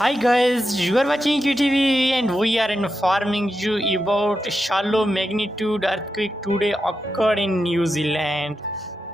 Hi guys, you are watching QTV and we are informing you about shallow magnitude earthquake today occurred in New Zealand.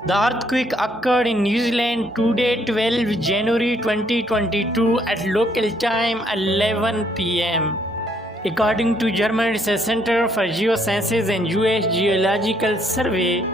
The earthquake occurred in New Zealand today 12 January 2022 at local time 11 pm. According to German Research Center for Geosciences and US Geological Survey,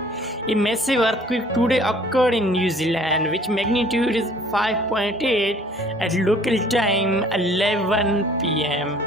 a massive earthquake today occurred in New Zealand, which magnitude is 5.8 at local time 11 pm.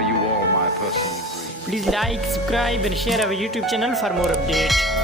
Are you all my personal dreams? Please like, subscribe and share our YouTube channel for more updates.